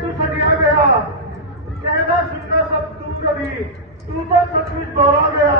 तू सटिया गया, कहना सुनना सब तू कभी, तू तो सचमुच दौड़ा गया।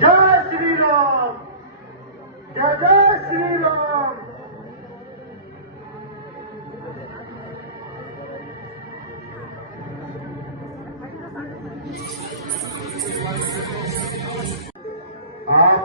जय श्री राम, जय जय श्री राम। आप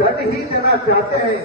दंड ही देना चाहते हैं,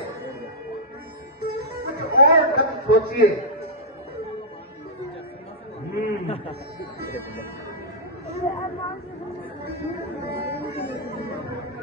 कुछ और दंड सोचिए।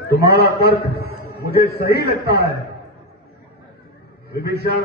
तुम्हारा तर्क मुझे सही लगता है विभीषण,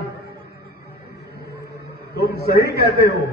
तुम सही कहते हो।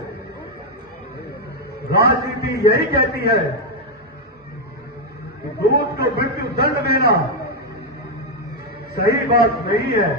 राजनीति यही कहती है कि दूत को मृत्यु दंड देना सही बात नहीं है,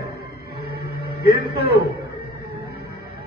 किंतु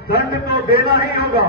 दंड तो देना ही होगा।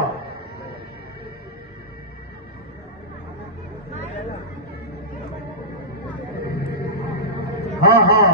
हाँ हाँ,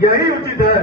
यही उचित है।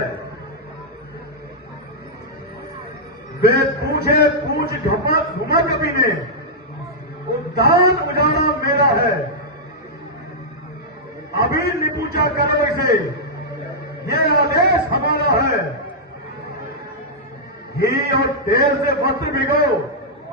वे पूछे पूछ घुमा कभी ने, उद्यान उजाड़ा मेरा है। अभी निपूछा करो इसे, ये आदेश हमारा है। घी और तेल से वस्त्र भिगो,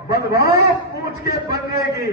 बंधवा पूछ के बनेगी।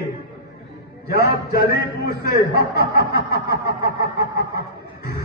जब चली पूछ से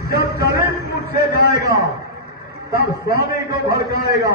जब चली पूछ से जाएगा, तब स्वामी को भड़काएगा।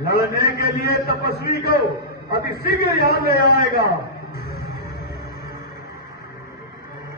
लड़ने के लिए तपस्वी को अति शीघ्र यहां ले आएगा।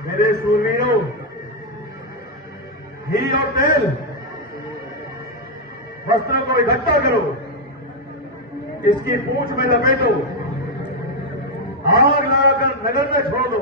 मेरे शूरवीरों, घी और तेल वस्त्रों को इकट्ठा करो, इसकी पूंछ में लपेटो, आग लगाकर नगर में छोड़ दो।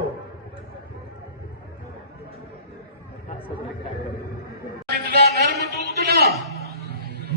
इतना नर्म दूतना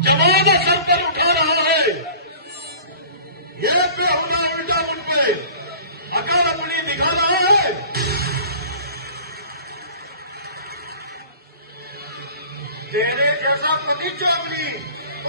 जमाना सर पर उठा रहा है, ये बेहुदा उल्टा उन पे अकल अपनी दिखा रहा है। तेरे जैसा पतिचा अपनी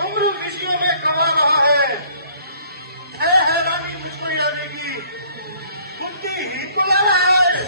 उम्र ऋषियों में कमा रहा है हैरानी मुझको यानी की बुद्धि ही खुला रहा है।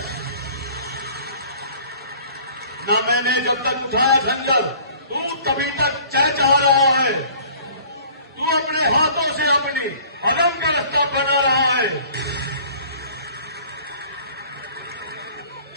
न मैंने जब तक उठाया झंडल, तू तभी तक चहचहा रहा है। तू अपने हाथों से अपनी अदम का रास्ता बना रहा है।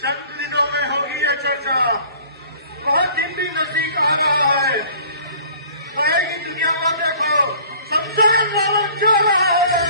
चंद दिनों में होगी ये चर्चा, बहुत हिंदी नजदीक आ रहा है। कहेगी दुनिया में देखो संसार रावण जा रहा है।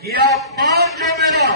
किया पान जो मेरा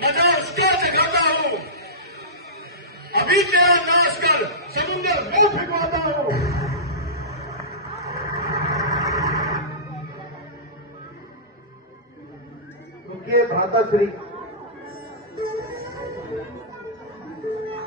मजा उसका जगाता हूं, अभी तेरा नाश कर समुद्र में फेंकवाता हूं। रुकिए भ्राताश्री,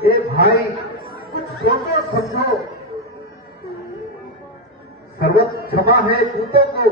ए भाई, कुछ सोचो समझो। सर्वत्र क्षमा है दूतों को,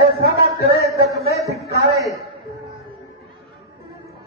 ऐसा न करे जग में धिक्कारे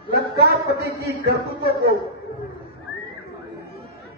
लंकापति की करतूतों को।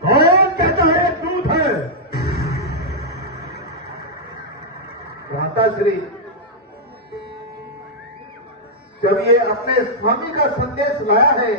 कौन कहता है दूत है? भ्राताश्री, जब ये अपने स्वामी का संदेश लाया है,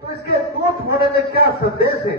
तो इसके दूत होने में क्या संदेश है?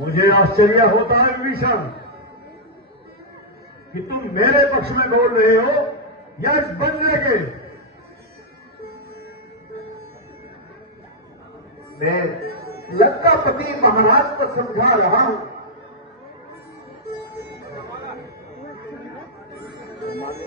मुझे आश्चर्य होता है विभीषण कि तुम मेरे पक्ष में बोल रहे हो या इस बंदे के। मैं लंकापति महाराज को समझा रहा हूं।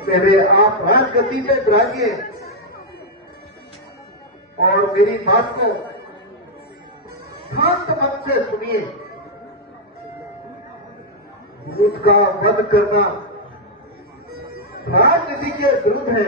मेरे आप राजगति में विराजिए और मेरी बात को शांत मन से सुनिए। दूत का वध करना राजनीति के विरुद्ध है।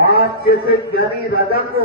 आप जैसे ज्ञानी राजा को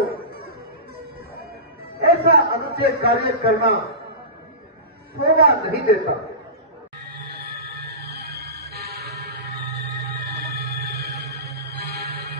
ऐसा अनुचित कार्य करना शोभा नहीं देता।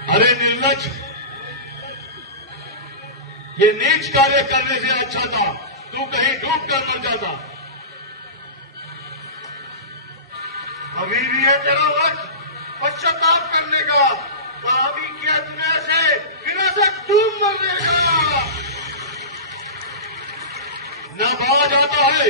अरे निर्लज, ये नीच कार्य करने से अच्छा था तू कहीं डूब कर मर जाता। अभी भी है तेरा वक्त पश्चाताप करने का। अभी किया तूने ऐसे विनाशक डूब मरने का। न बाज आता है,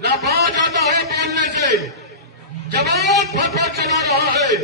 न बाज आता है बोलने से, जवान फटफट चला रहा है।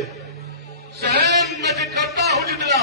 सहन में करता हूं जितना,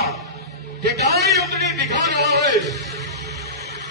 दिखाई उतनी दिखा रहा है।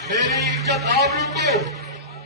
मेरी इज्जत आबरू को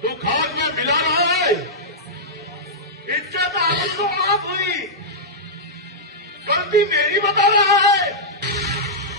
तू खाक में मिला रहा है। इज्जत आबरू तो माफ हुई, गलती मेरी बता रहा है।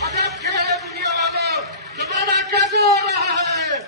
अजब खेल है दुनिया वालों, जमाना कैसे हो रहा है।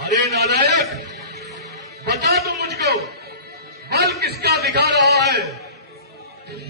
अरे नालायक, बता तू मुझको बल किसका दिखा रहा है।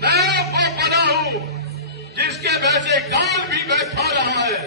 मैं वो बना हूं जिसके वैसे गाल भी मैं खा रहा है।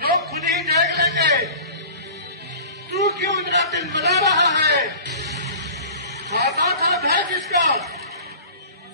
लोग खुद ही देख लेंगे तू क्यों इतना दिल बना रहा है। खाता था भय जिसका,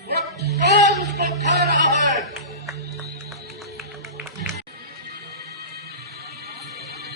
वो कौन उसको खा रहा है।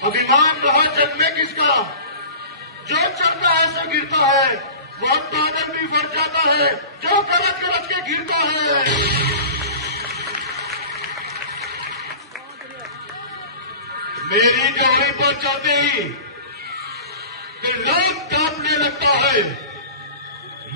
अभिमान रहा जग में किसका, जो चढ़ता है सो गिरता है। बहुत बादल भी फट जाता है जो गरज गरज के गिरता है। मेरी जवानी पर चलते ही फिर लोग कांपने लगता है।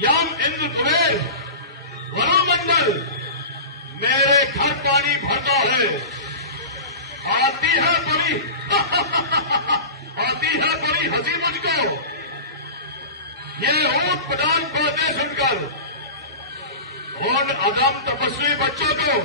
यम इंद्र कुबेर वरुमंडल मेरे घर पानी भरता है। आती है बड़ी आती है बड़ी हंसी मुझको ये ऊट प्रदान बातें सुनकर। उन अदम तपस्वी बच्चों को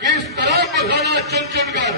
किस तरह बधाना चुन चुनकर।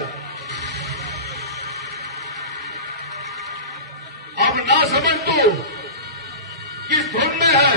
अब ना समझ तू किस धुन में है।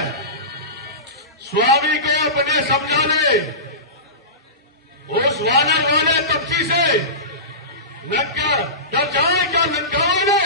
स्वामी को अपने समझा ले। उस वानर वाले तपसी से लंका डर जाए क्या लंकाओं ने।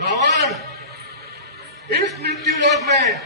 रावण, इस मृत्यु लोक में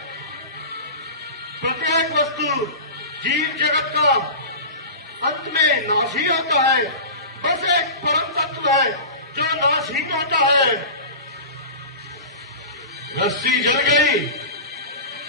प्रत्येक वस्तु जीव जगत का अंत में नाश ही होता है। बस एक परम तत्व है जो नाशहीन होता है। रस्सी जल गई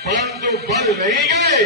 परंतु बल नहीं गए।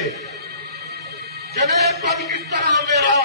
चले पद किस तरह मेरा,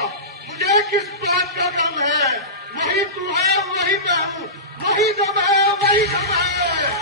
मुझे किस बात का गम है। वही तू है वही मैं हूं, वही दम है वही दम है।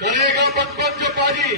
करेगा पद जो पाजी,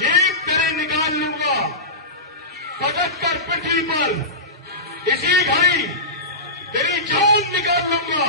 जीप तेरे निकाल लूंगा। पटक कर पृथ्वी पर इसी घड़ी तेरी जान निकाल लूंगा।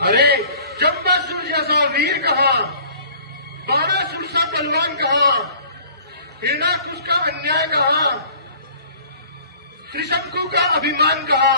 अरे जब मैं सूर्य जैसा वीर कहा, 12 सुर सा बलवान कहा, हिरणाकुश का अन्याय कहा, त्रिशंकु का अभिमान कहा,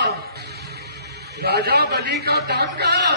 राजा बलि का दान कहा,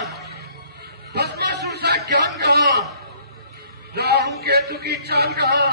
भस्मासुर सा ज्ञान कहा, राहु केतु की चाल कहा,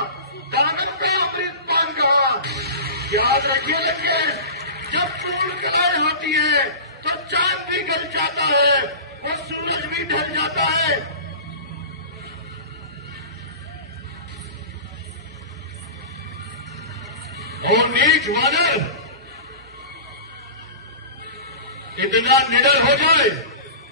दानव का अमृत पान कहा। याद रखिए लंकेश, जब चूल कलाई होती है तो चांद भी गल जाता है, वो सूरज भी ढल जाता है। और नीच वानर इतना निडर हो जाए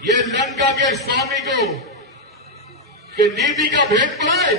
ये लंका के स्वामी को कि नीति का भेद पड़े।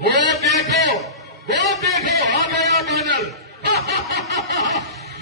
वो देखो आ गया वानर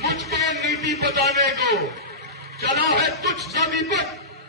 मुझको नीति बताने को। चला है तुझ सा दीपक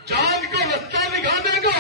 चांद को रास्ता दिखाने को।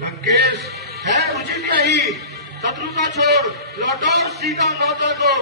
लंकेश है उचित यही, शत्रुता छोड़ लौटो सीता माता को,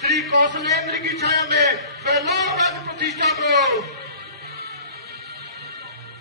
श्री कौशलेंद्र की छाया में फैलाओ राज प्रतिष्ठा को।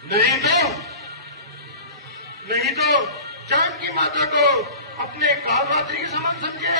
नहीं तो जानकी माता को अपने कालरात्रि के समान समझे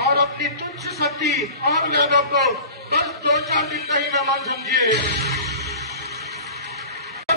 और अपनी तुच्छ शक्ति और वैभव को बस 2-4 दिन का ही मेहमान समझिए।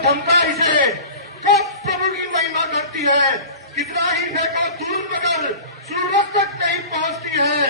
धमका इसे जब प्रभु की महिमा करती है, कितना ही फेंको दूर मगर सूरज तक नहीं पहुंचती है।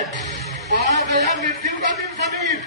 आ गया मृत्यु का दिन समीप,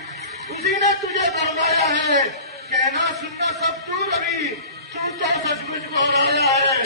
उसी ने तुझे डरवाया है। कहना सुनना सब तू रवि, तू तो सचमुच को हराया है।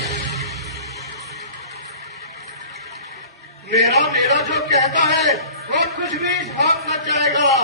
मेरा जो कहता है वो कुछ भी भाग न जाएगा।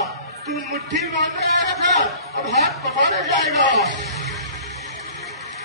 तू मुट्ठी मांगने आया था, अब हाथ पसाने जाएगा।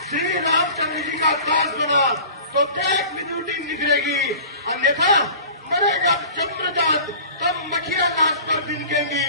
श्री रामचंद्र जी का दास बना तो त्याग में ड्यूटी निकलेगी, अन्यथा मरेगा चंद्रजात, तब मखिया लाश पर दिनकेंगी।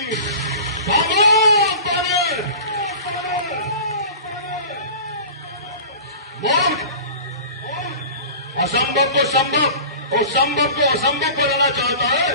असंभव को संभव और संभव को असंभव बनाना चाहता है।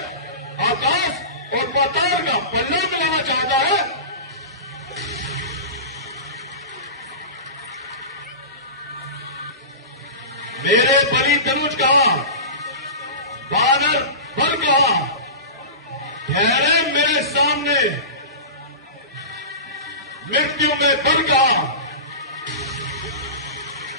आकाश और पाताल का पल्ला मिलाना चाहता है। मेरे बलि धनुष कहा, बानर बल कहा, ठहरे मेरे सामने मृत्यु में बल कहा।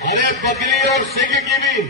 अरे बकरी और सिंह की भी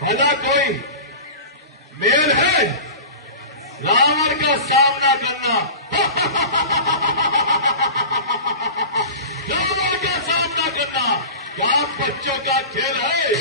भला कोई मेल है रावण का सामना करना। रावण का सामना करना क्या बच्चों का खेल है?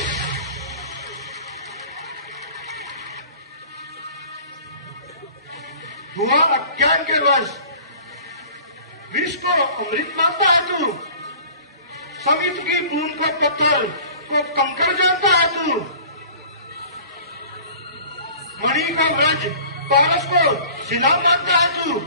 हुआ अज्ञान के वश विष को अमृत मानता है तू, समित की बूंद को पत्थर को कंकड़ जानता है तू, मणि का व्रज पारस को शिला मानता है तू,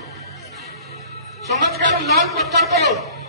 समझकर लाल पत्थर को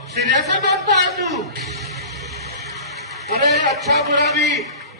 सिरे से मानता है तू। अरे अच्छा बुरा भी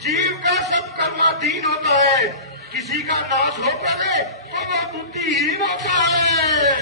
जीव का सब कर्माधीन होता है, किसी का नाश हो पड़े तो वह बुद्धिहीन होता है।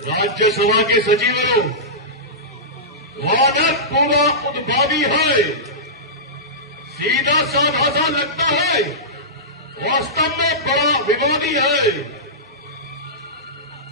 राज्यसभा के सचिवों, वानर पूरा उद्भावी है, सीधा साधा लगता है, वास्तव में बड़ा विवादी है।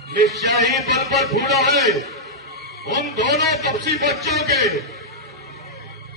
निश्चय बल पर फूला है। उन दोनों कपसी बच्चों के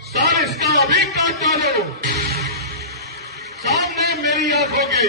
सर इसका अभी काट डालो सामने मेरी आंखों के।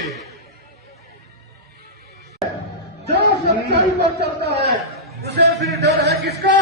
जो सच्चाई पर चलता है उसे फिर डर है किसका?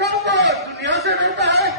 कब दुनिया से डरता है?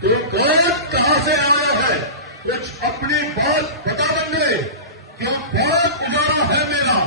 तो कौन कहां से आया है? कुछ अपनी बात बता देंगे। क्या बहुत उजाला है मेरा?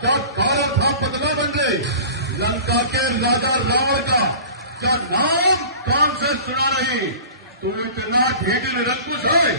क्या काला था पतला बन गए? लंका के राजा रावण का क्या नाम कान से सुना नहीं? तुम इतना ढीठ निरंकुश है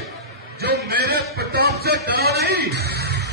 जो मेरे प्रताप से डरा नहीं।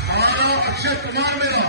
हमारा अक्षय कुमार मेरा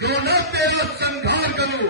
जो न तेरा संहार करूं,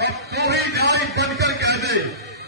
अब कोई जाई बनकर कह दे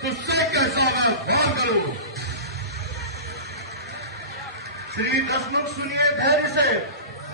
तुझसे कैसा मैं वार करूं। श्री दशमुख सुनिए धैर्य से,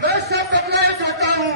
मैं सब बदलाना चाहता हूँ।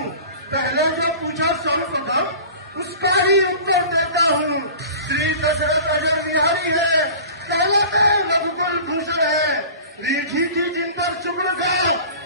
पहले जो पूछा सर्वप्रथम उसका ही उत्तर देता हूँ। श्री दशरथ अजर बिहारी है, पहले में रघुकुल भूषण है, रीठी थी जिन पर शुक्र का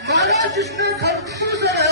मारा जिसने खरगोश है।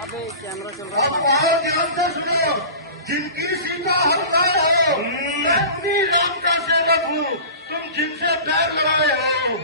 अब बहुत ध्यान से सुनो, जिनकी सीता हरदार हो, मैं अपनी राम का सेवक हूँ, तुम जिनसे पैर लगाए हो।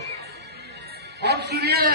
अब सुनिए,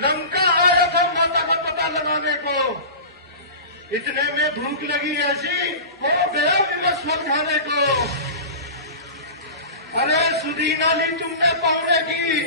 लंका आया था माता का पता लगाने को, इतने में भूख लगी ऐसी हो गया विवश फल खाने को। अरे सुदीना ली तुमने पाने की,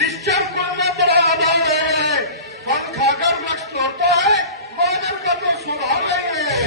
निश्चय कुल में बड़ा आधार है। फल खाकर वृक्ष तोड़ता है, बादल का तो स्वभाव नहीं है।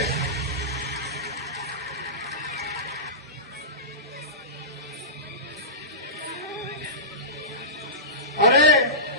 अरे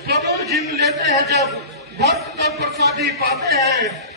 प्रभु जिम लेते हैं जब भक्त तो प्रसादी पाते हैं।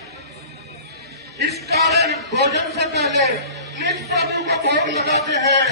इस कारण भोजन से पहले निज प्रभु को भोग लगाते हैं।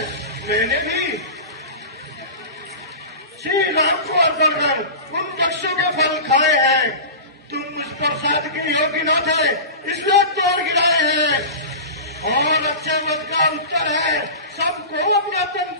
मैंने भी श्री राम को अर्पण कर उन वृक्षों के फल खाए हैं। तुम उस प्रसाद के योग्य न थे, इसलिए तोड़ गिराए हैं। और अच्छे वध का उत्तर है, सबको अपना तन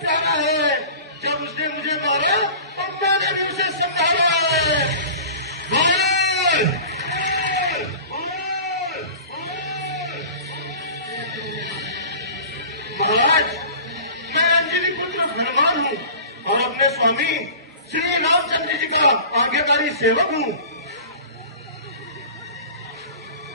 सेवक हूं।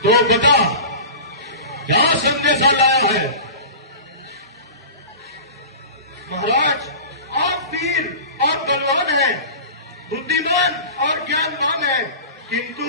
तो बता, क्या संदेशा लाया है? महाराज, आप वीर और बलवान हैं, बुद्धिमान और ज्ञानवान हैं, किंतु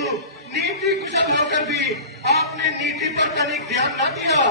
नीति कुशल होकर भी आपने नीति पर तनिक ध्यान न दिया।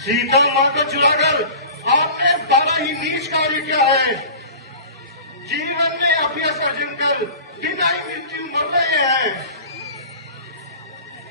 सीता मां को चुराकर आपने बड़ा ही नीच कार्य किया है। जीवन में अभ्यास अर्जन कर बिना ही मृत्यु मर रहे हैं।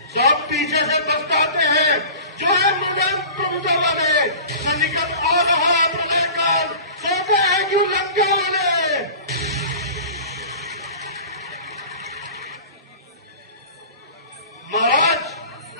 सब पीछे से पछताते हैं, जो है मुगल प्रभुता वाले निकट आ रहा है प्रलय काल, सोते हैं क्यों लंका वाले। महाराज,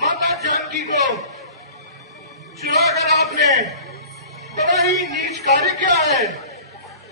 माता जानकी को चुराकर आपने बड़ा ही नीच कार्य किया है,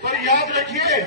पर याद रखिए,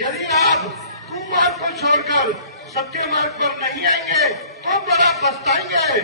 यदि आप कुमार्ग को छोड़कर सत्य मार्ग पर नहीं आएंगे तो बड़ा पछताएंगे।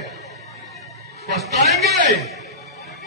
पछताएंगे?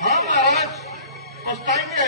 हाँ महाराज, पछताएंगे।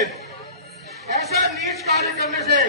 ऐसा नीच कार्य करने से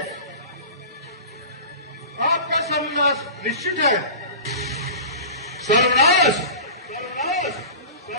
आपका सर्वनाश निश्चित है। सर्वनाश?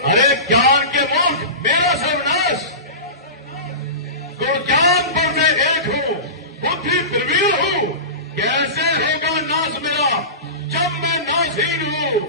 अरे ज्ञान के मूर्ख, मेरा सर्वनाश? तो ज्ञान पर मैं एक हूं, बुद्धि प्रवीण हूं, कैसे होगा नाश मेरा जब मैं नाशहीन हूं?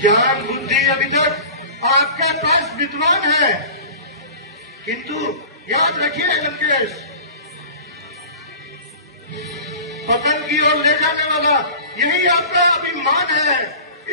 ज्ञान बुद्धि अभी तक आपके पास विद्वान है, किंतु याद रखिए लंकेश, पतन की ओर ले जाने वाला यही आपका अभिमान है।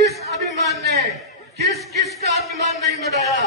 इस अभिमान ने किस किस का अभिमान नहीं बढ़ाया,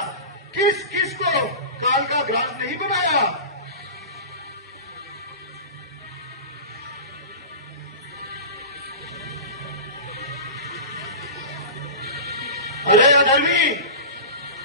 किस किस को काल का ग्रास नहीं बनाया।